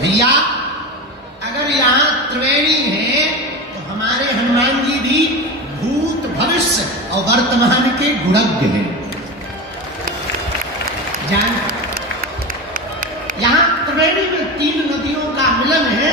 भैया अगर यहाँ त्रिवेणी है तो हमारे हनुमान जी भी भूत भविष्य और वर्तमान के गुणज्ञ हैं। जान यहाँ त्रिवेणी में 3 नदियों का मिलन है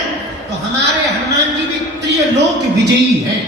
तो हमारे हनुमान जी भी त्रिलोक विजयी हैं।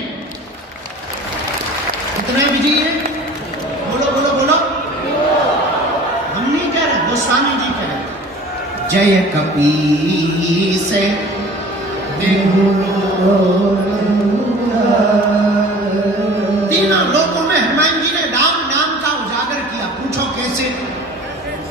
कितने विजयी हैं? बोलो बोलो बोलो। हम नहीं कह रहे, गोस्वामी जी कह रहे। जय कपीस तीनों लोकों में हनुमान जी ने राम नाम का उजागर किया। पूछो कैसे?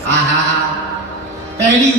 आहा, पहली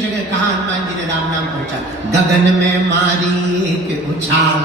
जगह कहा हनुमान जी ने राम नाम पहुंचा? गगन में मारी एक उछाल।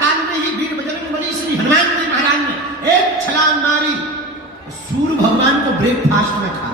काल में ही वीर बजरंग बली श्री हनुमान जी महाराज ने एक छलांग मारी, सूर्य भगवान को ब्रेकफास्ट में खा।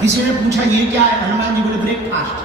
किसी ने पूछा ये क्या है? हनुमान जी बोले ब्रेकफास्ट।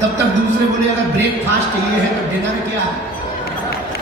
तब तक दूसरे बोले अगर ब्रेकफास्ट ये है तो डिनर क्या है?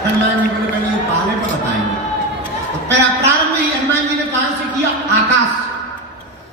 हनुमान जी बोले पहले ये पाले तो बताएंगे। तो प्रारंभ ही हनुमान जी ने कहां से किया? आकाश।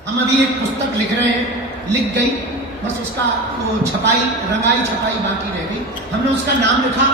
हम अभी एक पुस्तक लिख रहे हैं, लिख गई, बस उसका वो छपाई, रंगाई छपाई बाकी रह गई। हमने उसका नाम रखा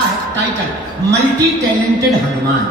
है title, multi talented Hanuman.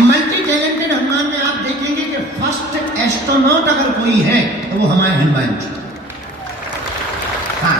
Multi talented Hanuman में आप देखेंगे कि फर्स्ट एस्ट्रोनॉट अगर कोई है तो वो हमारे हनुमान जी। हाँ,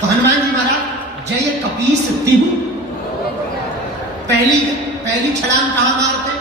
तो हनुमान जी महाराज जय कपीस तिहु। पहली छलांग कहां मारते?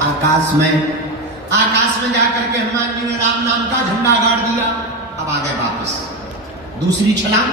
आकाश में जाकर के हनुमान जी ने राम नाम का झंडा गाड़ दिया। अब आ गए वापस। दूसरी छलांग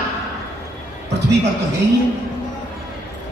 पृथ्वी पर तो है ही है,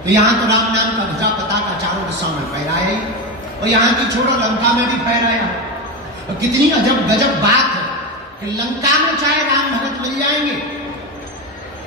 तो यहां तो राम नाम का ध्वजा पताका चारों दिशाओं में फहराया ही, और यहां की छोड़ो लंका में भी फहराया। और कितनी अजब गजब बात है कि लंका में चाहे राम भगत मिल जाएंगे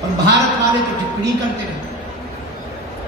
और भारत वाले तो टिप्पणी करते रहे।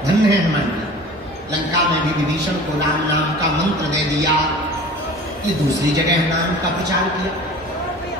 धन्य है हनुमान जी। लंका में भी विभीषण को राम नाम का मंत्र दे दिया। ये दूसरी जगह नाम का प्रचार किया।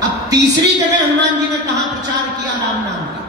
अब तीसरी जगह हनुमान जी ने कहां प्रचार किया राम नाम का?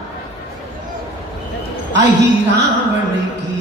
अहि रावण की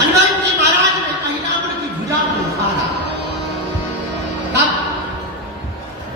हनुमान जी महाराज ने अहि रावण की भुजा को उखाड़ा। तब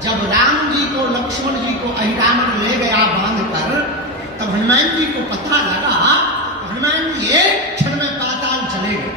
जब राम जी को, लक्ष्मण जी को अहि रावण ले गया बांध कर, तब हनुमान जी को पता लगा हनुमान जी एक क्षण में पाताल चले गए।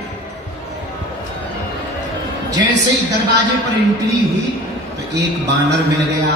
जैसे ही दरवाजे पर एंट्री हुई तो एक बानर मिल गया।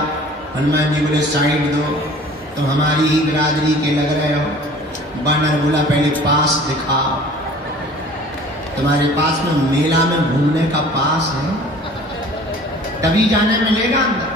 हनुमान जी बोले साइड दो, तुम हमारी ही बिरादरी के लग रहे हो। बानर बोला पहले पास दिखाओ। तुम्हारे पास में मेला में घूमने का पास है? तभी जाने मिलेगा अंदर।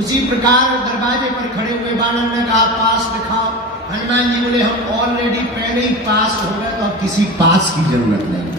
उसी प्रकार दरवाजे पर खड़े हुए बानर ने कहा पास दिखाओ। हनुमान जी बोले हम ऑलरेडी पहले ही पास हो गए, तो अब किसी पास की जरूरत नहीं।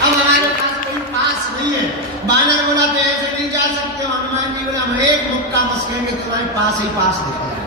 अब हमारे पास कोई पास नहीं है। बानर बोला तो ऐसे नहीं जा सकते हो। हनुमान जी बोले हम एक मुक्का मस्केंगे, तुम्हारे पास ही पास दिखाया।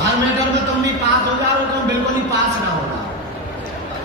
हर मैटर में तुम भी पास हो जाओ, तुम बिल्कुल ही पास ना होगा।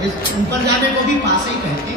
इस ऊपर जाने को भी पास ही कहते।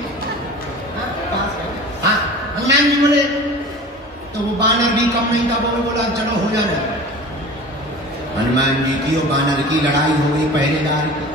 हाँ, हनुमान जी बोले तो वो बानर भी कम नहीं था, वो बोला चलो हो जाना। हनुमान जी की और बानर की लड़ाई हो गई पहरेदार की।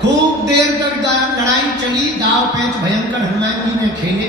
खूब देर तक लड़ाई चली, दाव पैंच भयंकर हनुमान जी ने खेले।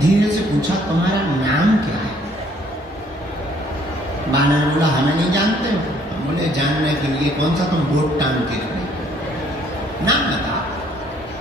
धीरे से पूछा तुम्हारा नाम क्या है? बानर बोला हमें नहीं जानते हो। हम बोले जानने के लिए कौन सा तुम बोट टांग के रहे? नाम बता।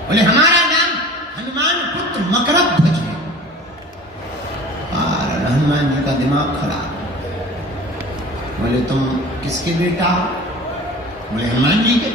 बोले हमारा नाम हनुमान पुत्र मकरध्वज है। हनुमान जी का दिमाग खराब। बोले तुम किसके बेटा हो? बोले हनुमान जी के।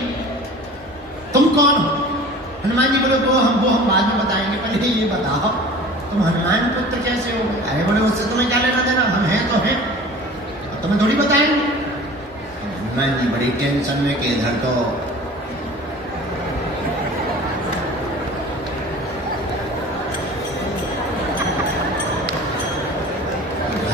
तुम कौन हो? हनुमान जी बोले वो हम बाद में बताएंगे, पहले ये बताओ तुम हनुमान पुत्र कैसे हो? अरे बोले उससे तुम्हें क्या लेना देना, हम हैं तो हैं, तुम्हें थोड़ी बताएंगे। हनुमान जी बड़ी टेंशन में कि इधर तो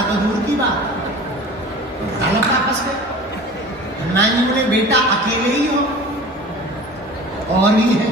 तो दूर की बात, फंस गए। हनुमान जी बोले बेटा अकेले ही हो और भी है,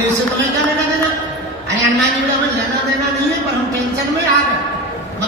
इससे तुम्हें क्या लेना देना? अरे हनुमान जी बोले हमें लेना देना नहीं है, पर हम टेंशन में आ गए।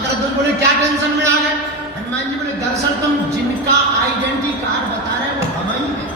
मकरध्वज बोले क्या टेंशन में आ गए? हनुमान जी बोले दरअसल तुम जिनका आइडेंटिटी कार्ड बता रहे हो वो हम ही हैं।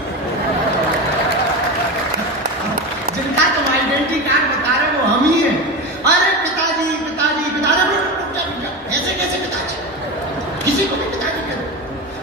जिनका तुम आइडेंटिटी कार्ड बता रहे हो वो हम ही हैं। अरे पिताजी पिताजी पिताजी, ऐसे कैसे पिताजी? किसी को भी पिताजी करो,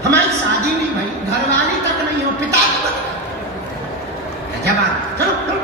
हमारी शादी नहीं भाई, घरवाली तक नहीं हो, पिताजी बन गए। क्या बात, चलो चलो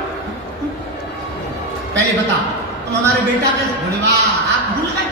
पहले बताओ तुम हमारे बेटा कैसे? बोले वाह आप भूल गए?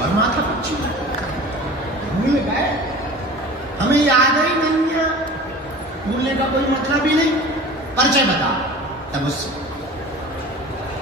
और माथा पच्ची भूल गए? हमें याद ही नहीं है, भूलने का कोई मतलब ही नहीं। परिचय बताओ। तब उस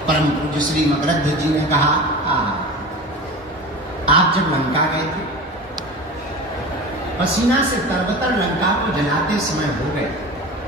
परम पूज्य श्री मकरध्वज जी ने कहा आप जब लंका गए थे, पसीना से तरबतर लंका को जलाते समय हो गए,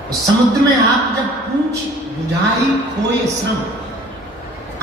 उस समुद्र में आप जब पूंछ बुझाई खोए श्रम,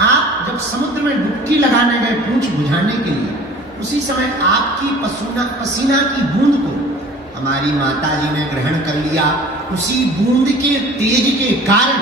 आप जब समुद्र में डुबकी लगाने गए पूंछ बुझाने के लिए, उसी समय आपकी पसीना की बूंद को हमारी माता जी ने ग्रहण कर लिया। उसी बूंद के तेज के कारण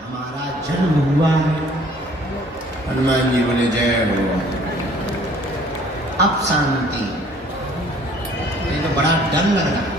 हमारा जन्म हुआ है। हनुमान जी बोले जय हो। अब शांति, ये तो बड़ा डर लग रहा है।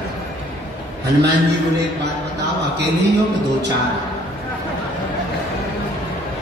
हनुमान जी बोले एक बात बताओ, अकेले ही हो कि दो चार?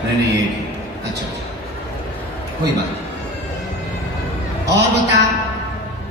नहीं एक। अच्छा कोई बात नहीं। और बता,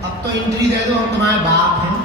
अब तो एंट्री दे दो, हम तुम्हारे बाप हैं।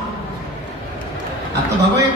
अब तो भगो एक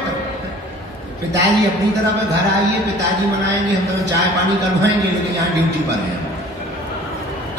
पिताजी अपनी तरफ घर आइए, पिताजी मनाएंगे, हम तुम्हें चाय पानी करवाएंगे, लेकिन यहाँ ड्यूटी पर है,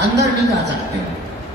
अंदर नहीं जा सकते।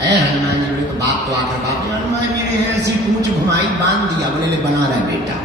ऐ हनुमान जी बोले तो बाप तो आकर बाप, हनुमान जी ने ऐसी पूंछ घुमाई बांध दिया, बोले ले बना रहा बेटा।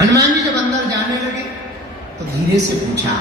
हनुमान जी जब अंदर जाने लगे तो धीरे से पूछा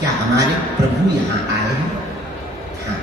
क्या हमारे प्रभु यहाँ आए हैं? हाँ।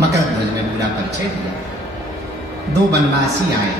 मकरध्वज ने पूरा परिचय दिया। दो बनवासी आए,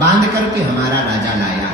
बांध करके हमारा राजा लाया।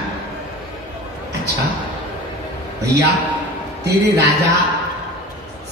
अच्छा भैया, तेरे राजा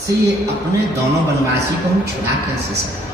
से ये अपने दोनों बनवासी को हम छुड़ा कैसे सकते?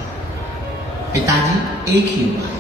पिताजी एक ही हुआ है।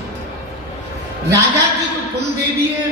राजा की जो कुल देवी है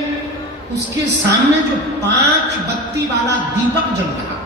उसके सामने जो 5 बत्ती वाला दीपक जल रहा,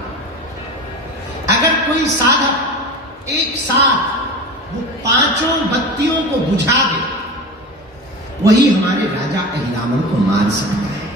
अगर कोई साधक एक साथ वो 5 बत्तियों को बुझा दे, वही हमारे राजा अहिरावण को मार सकता है।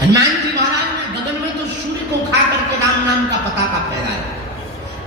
हनुमान जी महाराज ने गगन में तो सूर्य को खा करके राम नाम का पताका फहराया,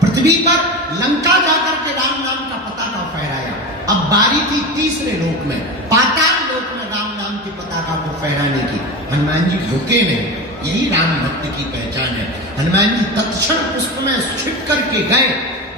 पृथ्वी पर लंका जाकर के राम नाम का पताका फहराया। अब बारी थी तीसरे लोक में, पाताल लोक में राम नाम के पताका को फहराने की। हनुमान जी रुके नहीं, यही राम भक्ति की पहचान है। हनुमान जी तत्क्षण पुष्प में छिप करके गए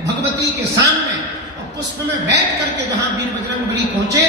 भगवती के सामने, और पुष्प में बैठ करके जहां वीर बजरंगबली पहुंचे,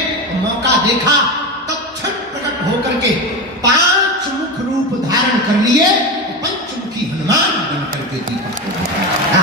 मौका देखा, तत्क्षण प्रकट होकर के 5 मुख रूप धारण कर लिए, पंचमुखी हनुमान बन करके दीपक को बुझाया।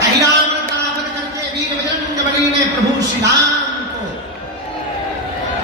अहिरावण का वध करके वीर बजरंगबली ने प्रभु श्री राम को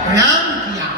प्रणाम किया,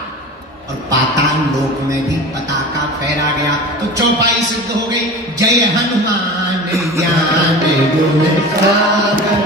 और पाताल लोक में भी पताका फहरा गया। तो चौपाई सिद्ध हो गई, जय हनुमान ज्ञान गुण सागर,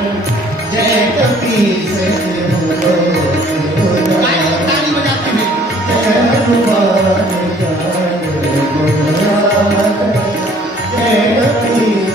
जय कपीस ताली बजाते हैं, जय हनुमान ज्ञान गुण सागर, जय कपीस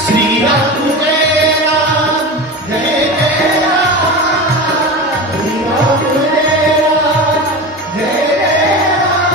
श्री राम जय राम जय जय राम, श्री राम जय राम जय जय राम,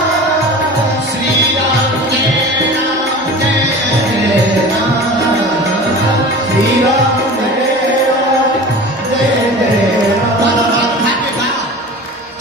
श्री राम जय राम जय राम, श्री राम जय राम जय जय राम।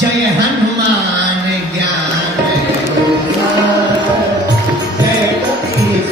जय हनुमान ज्ञान गुण सागर, जय कपीस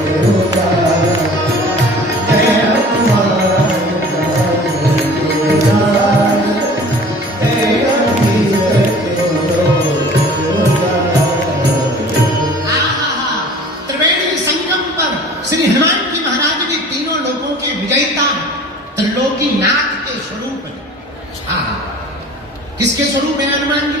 किसके स्वरूप है हनुमान जी?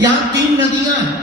यहाँ 3 नदियां हैं,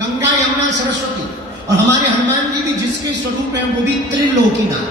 गंगा यमुना सरस्वती, और हमारे हनुमान जी भी जिसके स्वरूप है वो भी त्रिलोकीनाथ।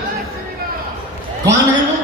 कौन है वो?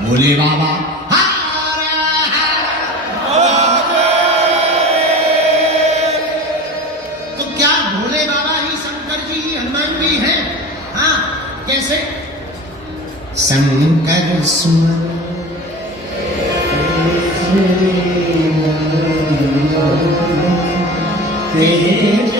भोले बाबा। हर हर शंकर सुमन तेज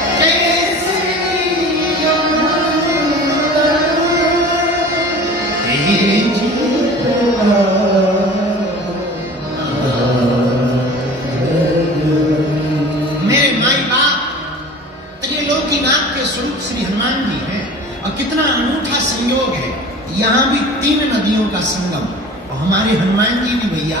श्री हनुमान जी हैं। और कितना अनूठा संयोग है, यहां भी 3 नदियों का संगम। और हमारे हनुमान जी भी भैया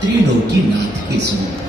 त्रिलोकी नाथ के स्वरूप है।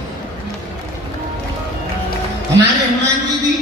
हमारे हनुमान जी भी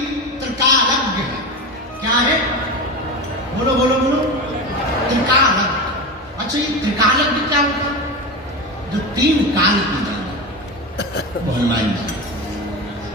त्रिकालज्ञ है। क्या है? बोलो बोलो बोलो। त्रिकालज्ञ। अच्छा, ये त्रिकालज्ञ क्या होता है? जो 3 काल की जाने वो हनुमान जी।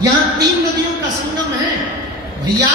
यहां 3 नदियों का संगम है भैया।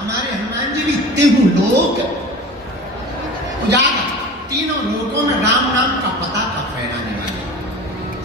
हमारे हनुमान जी भी तीनों लोक उजागर, तीनों लोकों में राम नाम का पता का फैलाने वाले।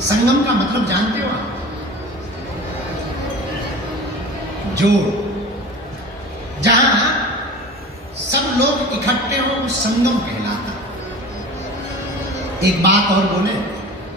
संगम का मतलब जानते हो आप? जोड़। जहां सब लोग इकट्ठे हो उस संगम कहलाता। एक बात और बोले,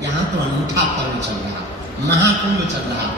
यहां तो अनूठा पर्व चल रहा, महाकुंभ चल रहा।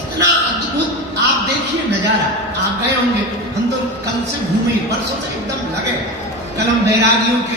कितना अद्भुत आप देखिए नजारा। आप गए होंगे, हम तो कल से घूमे, परसों से एकदम लगे। कल हम बैरागियों के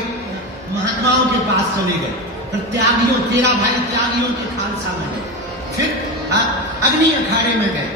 महात्माओं के पास चले गए, फिर त्यागियों 13 भाई त्यागियों के खालसा में गए, फिर अग्नि अखाड़े में गए।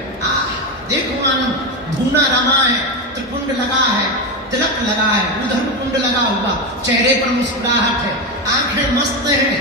देखो आनंद, धूना रमा है, त्रिकुंड लगा है, तिलक लगा है, उधर कुंड लगा हुआ, चेहरे पर मुस्कुराहट है, आंखें मस्त हैं।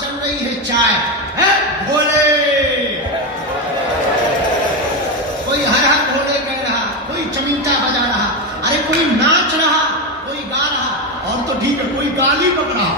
चल रही है चाय है भोले। कोई हर हर भोले कह रहा, कोई चमीटा बजा रहा, अरे कोई नाच रहा, कोई गा रहा, और तो ठीक है कोई गाली बक रहा।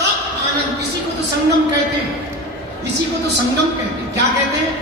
सब आनंद। इसी को तो संगम कहते हैं, इसी को तो संगम कहते हैं। क्या कहते हैं?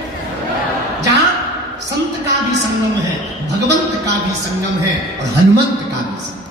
जहां संत का भी संगम है, भगवंत का भी संगम है, और हनुमंत का भी संगम।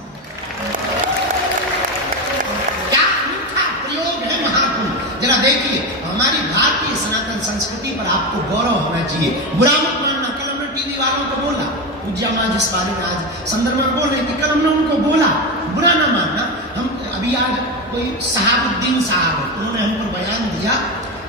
क्या अनूठा प्रयोग है महाकुंभ। जरा देखिए, हमारी भारतीय सनातन संस्कृति पर आपको गौरव होना चाहिए। बुरा मत मानना। कल हमने टीवी वालों को बोला, पूज्य मां जिस बारे में आज संदर्भ में बोल रहे थे, कल हमने उनको बोला, बुरा ना मानना। हम अभी आज कोई सहाबुद्दीन साहब, उन्होंने हम पर बयान दिया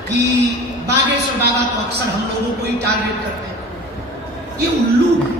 कि बागेश्वर बाबा तो अक्सर हम लोगों को ही टारगेट करते हैं। ये उल्लू है।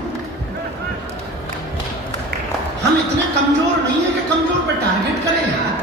हम इतने कमजोर नहीं है कि कमजोर पर टारगेट करें यार।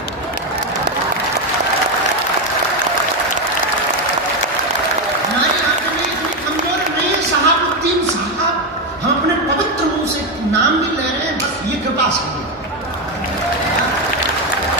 हमारी आंखें में इतनी कमजोर नहीं है। सहाबुद्दीन साहब, हम अपने पवित्र मुंह से नाम भी ले रहे हैं, बस ये कृपा से।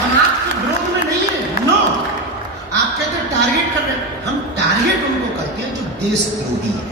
हम आपके विरोध में नहीं है, नो। आप कहते हैं टारगेट कर रहे हैं, हम टारगेट उनको करते हैं जो देशद्रोही है।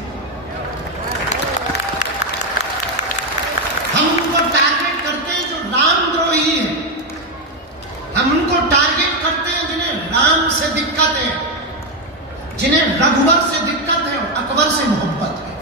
हम उनको टारगेट करते हैं जो रामद्रोही है। हम उनको टारगेट करते हैं जिन्हें राम से दिक्कत है, जिन्हें रघुवर से दिक्कत है और अकबर से मोहब्बत है।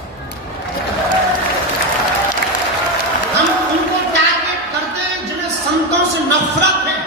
हम उनको टारगेट करते हैं जिन्हें संतों से नफरत है।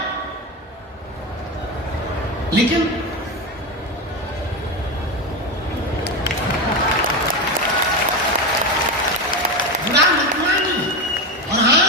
लेकिन बुरा मत मानिए, और हाँ,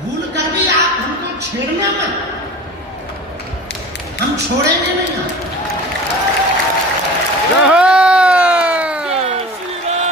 भूल कर भी आप हमको छेड़ना मत, हम छोड़ेंगे नहीं।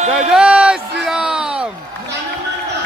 जय जय श्री राम। बुरा न मानना।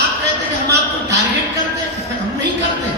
आप कहते कि हम आपको टारगेट करते हैं, हम नहीं करते।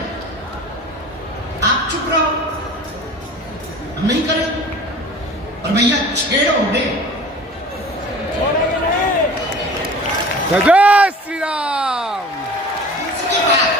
आप चुप रहो, हम नहीं करें। और भैया छेड़ोगे, जय जय श्री राम। उसके बाद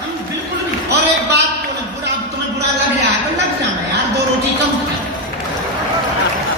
हम बिल्कुल भी। और एक बात बोले, बुरा तुम्हें बुरा लग गया है तो लग जाना यार, 2 रोटी कम खाए।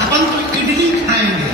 अपन तो इडली खाएंगे,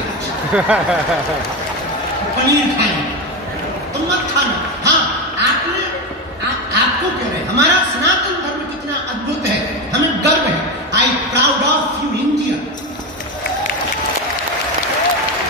पनीर खाएंगे, तुम मत खाना। हाँ, आपको कह रहे हैं हमारा सनातन धर्म कितना अद्भुत है, हमें गर्व है। I proud of you India.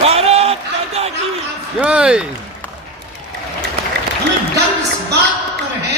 Bharat माता की जय। हमें गर्व इस बात पर है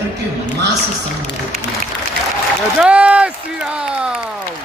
करके मां से संबोधित किया। जय जय श्री राम।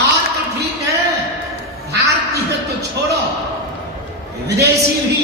आज तो ठीक है, भारतीय तो छोड़ो, विदेशी भी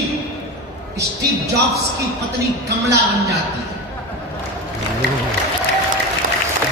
स्टीव जॉब्स की पत्नी कमला बन जाती है,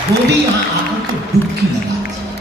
वो भी यहां आकर के डुबकी लगाती है।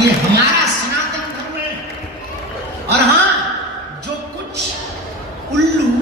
ये हमारा सनातन धर्म है। और हां, जो कुछ उल्लू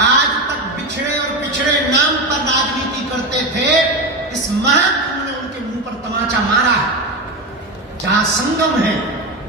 आज तक बिछड़े और पिछड़े नाम पर राजनीति करते थे, इस महाकुंभ ने उनके मुंह पर तमाचा मारा है। जहां संगम है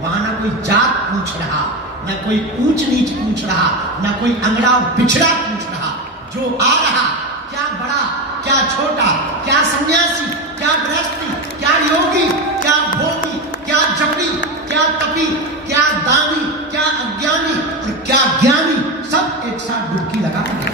वहां ना कोई जात पूछ रहा, ना कोई ऊंच नीच पूछ रहा, ना कोई अंगड़ा बिछड़ा पूछ रहा। जो आ रहा, क्या बड़ा क्या छोटा, क्या सन्यासी क्या गृहस्थी, क्या योगी क्या भोगी, क्या जपी क्या तपी, क्या दानी क्या अज्ञानी और क्या ज्ञानी, सब एक साथ डुबकी लगाएंगे।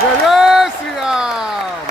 जय जय श्री राम।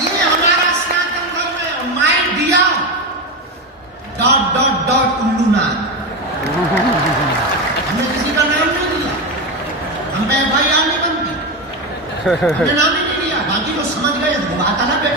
ये हमारा सनातन धर्म है। My dear dot dot dot उल्लूनाथ, हमने किसी का नाम नहीं लिया, हम पे FIR नहीं बनती, हमने नाम ही नहीं लिया। बाकी तो समझ गए वो बात अलग है।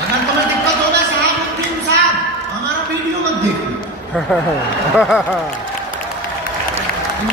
अगर तुम्हें दिक्कत होगा शहाबुद्दीन साहब, हमारा वीडियो मत देखो।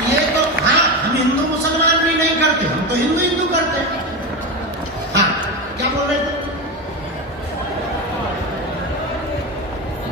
ये तो हाँ, हम हिंदू मुसलमान भी नहीं करते, हम तो हिंदू हिंदू करते हैं। हाँ, क्या बोल रहे थे?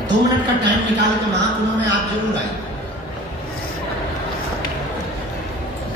2 मिनट का टाइम निकाल के महाकुंभ में आप जरूर आए।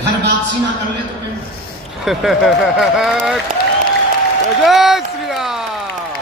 घर वापसी ना कर ले तो जय जय श्री राम।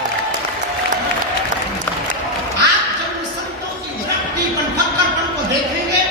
आप जब संतों की झटकी कंठक्करपन को देखेंगे,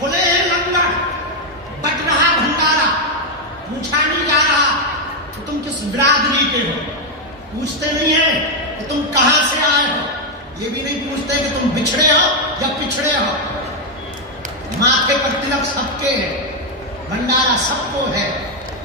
खुले हैं लंगर, बट रहा भंडारा, पूछा नहीं जा रहा कि तुम किस बिरादरी के हो, पूछते नहीं है कि तुम कहां से आए हो, ये भी नहीं पूछते कि तुम बिछड़े हो या पिछड़े हो। माथे पर तिलक सबके है, भंडारा सबको है।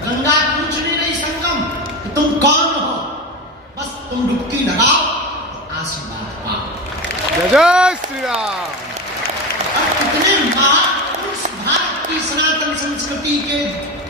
गंगा पूछ भी नहीं संगम कि तुम कौन हो, बस तुम डुबकी लगाओ तो आशीर्वाद पाओ। जय जय श्री राम। और कितने महापुरुष भारत की सनातन संस्कृति के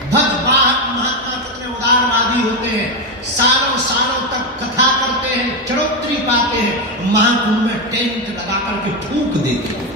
भगवान महात्मा कितने उदारवादी होते हैं, सालों सालों तक कथा करते हैं, चरोत्री पाते हैं, महाकुंभ में टेंट लगा करके थूक देते हैं।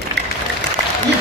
ये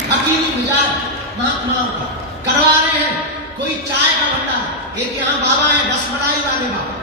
फकीरी मिजाज महात्माओं का करवा रहे हैं। कोई चाय का भंडार, एक यहाँ बाबा है रसमलाई वाले बाबा,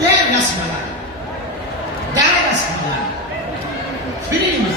ले रसमलाई, दे रसमलाई फ्री में,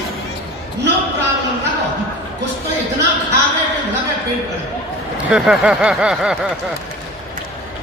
नो प्रॉब्लम, लगो कुछ तो इतना खा रहे कि लगे पेट पर।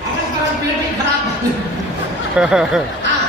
अगर पेट ही खराब हाँ,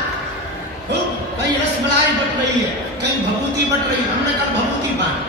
कहीं रसमलाई बट रही है, कहीं भभूति बट रही है। हमने कल भभूति पानी,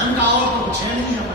हमका और तो कुछ है नहीं है,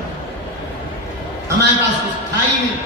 हमारे पास कुछ था ही नहीं।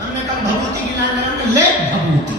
हमने कल भभूति की लाइन लगा, ले भभूति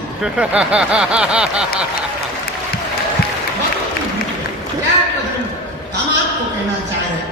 हम आपको कहना चाह रहे हैं,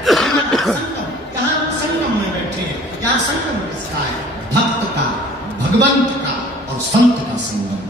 यहाँ हम संगम में बैठे हैं। यहाँ संगम किसका है? भक्त का, भगवंत का और संत का संगम।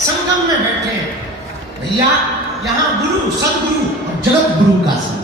संगम में बैठे हैं भैया, यहाँ गुरु सदगुरु और जगत गुरु का संगम।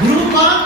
गुरु कौन?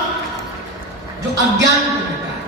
जो अज्ञान को मिटाए,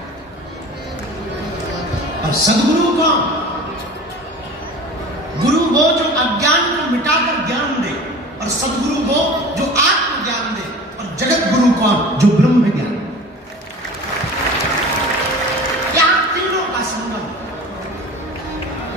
और सदगुरु कौन? गुरु वो जो अज्ञान को मिटाकर ज्ञान दे, और सदगुरु वो जो आत्म ज्ञान दे, और जगत गुरु कौन? जो ब्रह्म ज्ञान। क्या तीनों का संगम,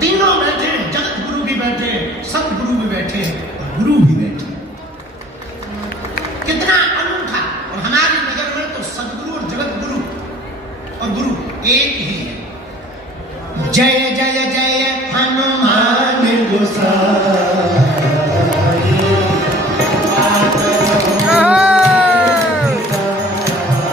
तीनों बैठे हैं, जगत गुरु भी बैठे हैं, सदगुरु भी बैठे हैं और गुरु भी बैठे हैं। कितना अनूठा। और हमारी नजर में तो सदगुरु और जगत गुरु और गुरु एक ही है। जय जय जय हनुमान गोसाई।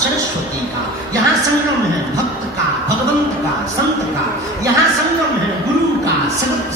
सरस्वती का, यहाँ संगम है भक्त का, भगवंत का, संत का, यहाँ संगम है गुरु का,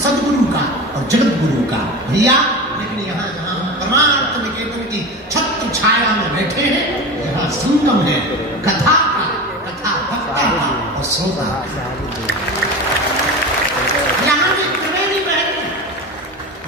सदगुरु का और जगत गुरु का। भैया लेकिन यहाँ जहाँ हम परमार्थ निकेतन की छत्र छाया में बैठे हैं, यहाँ संगम है कथा का, कथा भक्ता का और श्रोता का। यहाँ भी त्रिवेणी बह रही,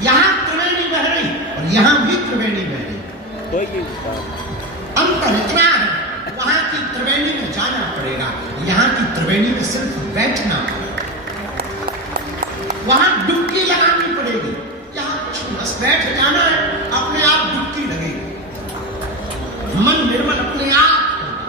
यहाँ त्रिवेणी बह रही और यहाँ भी त्रिवेणी बह रही। अंतर इतना है, वहां की त्रिवेणी में जाना पड़ेगा, यहाँ की त्रिवेणी में सिर्फ बैठना पड़ेगा, वहां डुबकी लगानी पड़ेगी। यहाँ कुछ बस बैठ जाना है, अपने आप डुबकी लगेगी, मन निर्मल अपने आप होगा,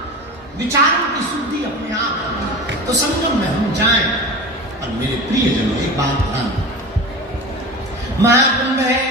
विचारों की शुद्धि अपने आप होगी। तो संगम में हम जाएं। और मेरे प्रियजनों एक बात ध्यान, महाकुंभ है,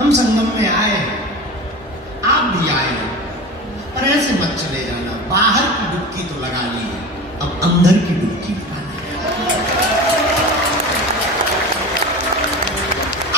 हम संगम में आए, आप भी आए हैं, पर ऐसे मत चले जाना, बाहर की डुबकी तो लगा ली है, अब अंदर की डुबकी लगाना है।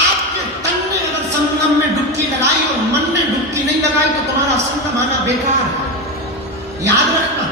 आपके तन ने अगर संगम में डुबकी लगाई और मन ने डुबकी नहीं लगाई तो तुम्हारा संगम आना बेकार है। याद रखना,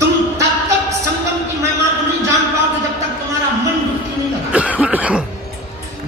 तुम तब तक संगम की महिमा को नहीं जान पाओगे जब तक तुम्हारा मन डुबकी नहीं लगा।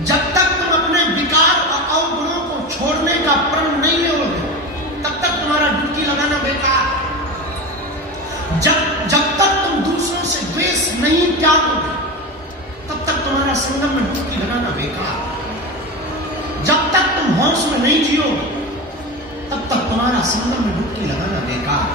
जब तक तुम अपने विकार और अवगुणों को छोड़ने का प्रण नहीं लोगे तब तक तुम्हारा डुबकी लगाना बेकार। जब तक तुम दूसरों से द्वेष नहीं त्यागोगे तब तक तुम्हारा संगम में डुबकी लगाना बेकार। जब तक तुम होश में नहीं जियोगे तब तक तुम्हारा संगम में डुबकी लगाना बेकार।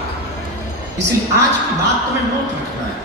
इसलिए आज की बात तुम्हें नोट रखना है,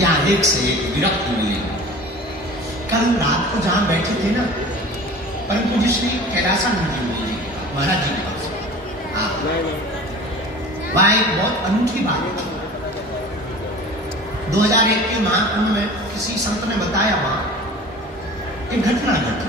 यहां एक से एक विरक्त मिलेगा। कल रात को जहां बैठे थे ना, परम पूज्य श्री कैलासानंद जी महाराज जी के पास, वहां एक बहुत अनूठी बात थी। 2001 के महाकुंभ में किसी संत ने बताया, वहां एक घटना घटी।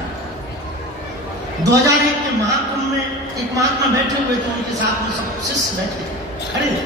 2001 के महाकुंभ में एक महात्मा बैठे हुए थे, उनके साथ में सब शिष्य बैठे थे, खड़े थे,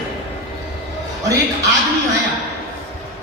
और एक आदमी आया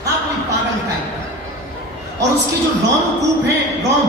था, कोई पागल टाइप का, और उसके जो रोमकूप है, रोम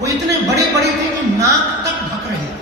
वो इतने बड़े बड़े थे कि नाक तक ढक रहे थे,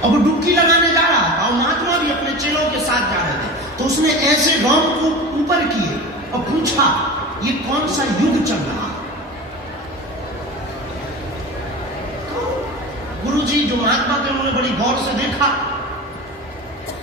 और वो डुबकी लगाने जा रहा था, और महात्मा भी अपने चेलों के साथ जा रहे थे। तो उसने ऐसे रोमकूप ऊपर किए और पूछा, ये कौन सा युग चल रहा है? गुरुजी जो महात्मा थे उन्होंने बड़ी गौर से देखा,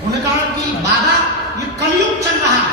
उन्होंने कहा कि बाबा ये कलयुग चल रहा है।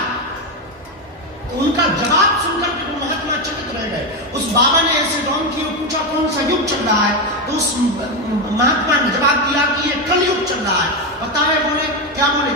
तो उनका जवाब सुनकर के वो महात्मा चकित रह गए। उस बाबा ने ऐसे गौर किया, पूछा कौन सा युग चल रहा है? तो उस महात्मा ने जवाब दिया कि ये कलयुग चल रहा है। बतावे बोले, क्या बोले?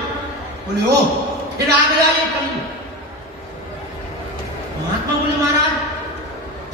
बोले ओह फिर आ गया ये कलयुग। महात्मा बोले महाराज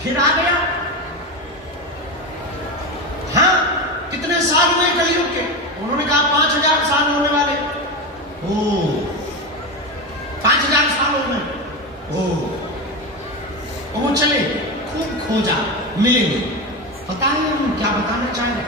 फिर आ गया? हाँ, कितने साल हुए कलयुग के? उन्होंने कहा 5000 साल होने वाले। ओ 5000 साल हो गए। वो चले, खूब खोजा, मिलेंगे। पता है हम क्या बताना चाह रहे?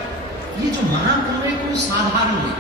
ये जो महाकुंभ है कोई साधारण नहीं,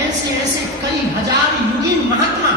ऐसे ऐसे कई हजार युगी महात्मा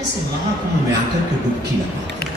ऐसे महाकुंभ में आकर के डुबकी लगाते हैं।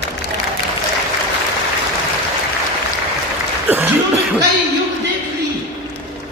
जिन्होंने कई युग देख ली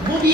वो भी